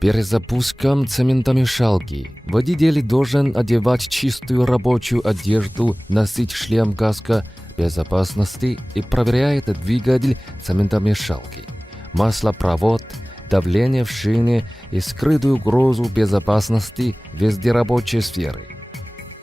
перезапуском цементомешалки водитель должен одевать чистую рабочую одежду, носить шлем каска безопасности и проверяет двигатель цементомешалки, маслопровод, давление в шине и скрытую угрозу безопасности везде рабочей сферы.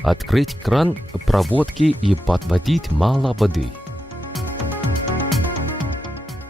Открыть кран проводки и подводить мало воды.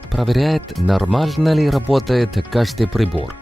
Проверяет, нормально ли работает каждый прибор.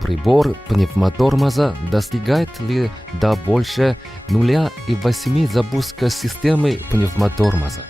Прибор пневмотормоза достигает ли до больше 0,8 запуска системы пневмотормоза.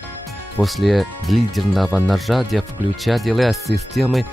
После длительного нажатия включателя системы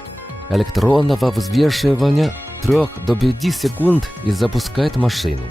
электронного взвешивания 3 до 5 секунд и запускает машину.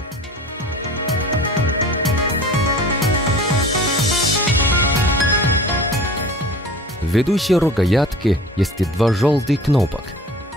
В ведущей рукоятке есть 2 желтых кнопок,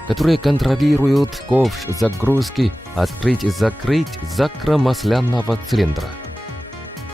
которые контролируют ковш загрузки открыть и закрыть закра масляного цилиндра.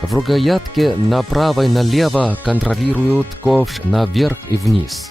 В рукоятке направо и налево контролируют ковш наверх и вниз.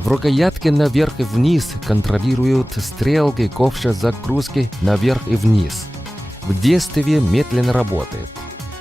В рукоятке наверх и вниз контролируют стрелки ковша загрузки наверх и вниз. В действии медленно работает.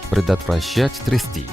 Предотвращать трясти.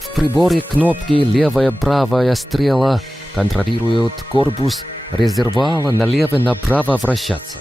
В приборе кнопки левая и правая стрела контролируют корпус резервуара налево и направо вращаться.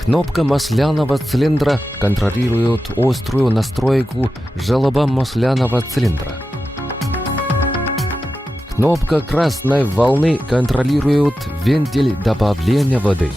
Кнопка масляного цилиндра контролирует острую настройку желоба масляного цилиндра. Кнопка красной волны контролирует вентиль добавления воды.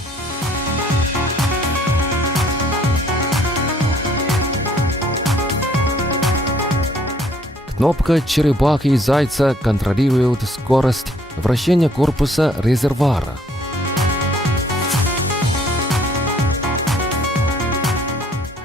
Кнопка черепахи и зайца контролирует скорость вращения корпуса резервуара.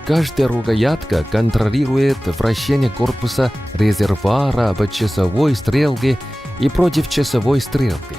Каждая рукоятка контролирует вращение корпуса резервуара по часовой стрелке и против часовой стрелки.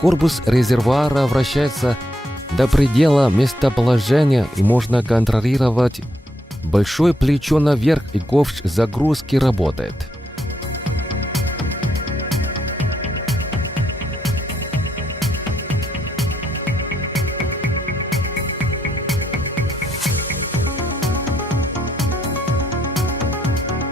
Корпус резервуара вращается до предела местоположения и можно контролировать. Большое плечо наверх и ковш загрузки работает.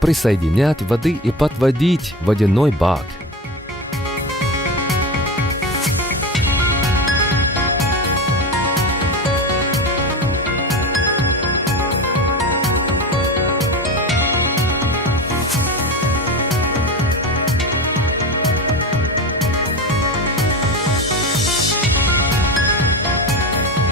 Присоединять воды и подводить водяной бак.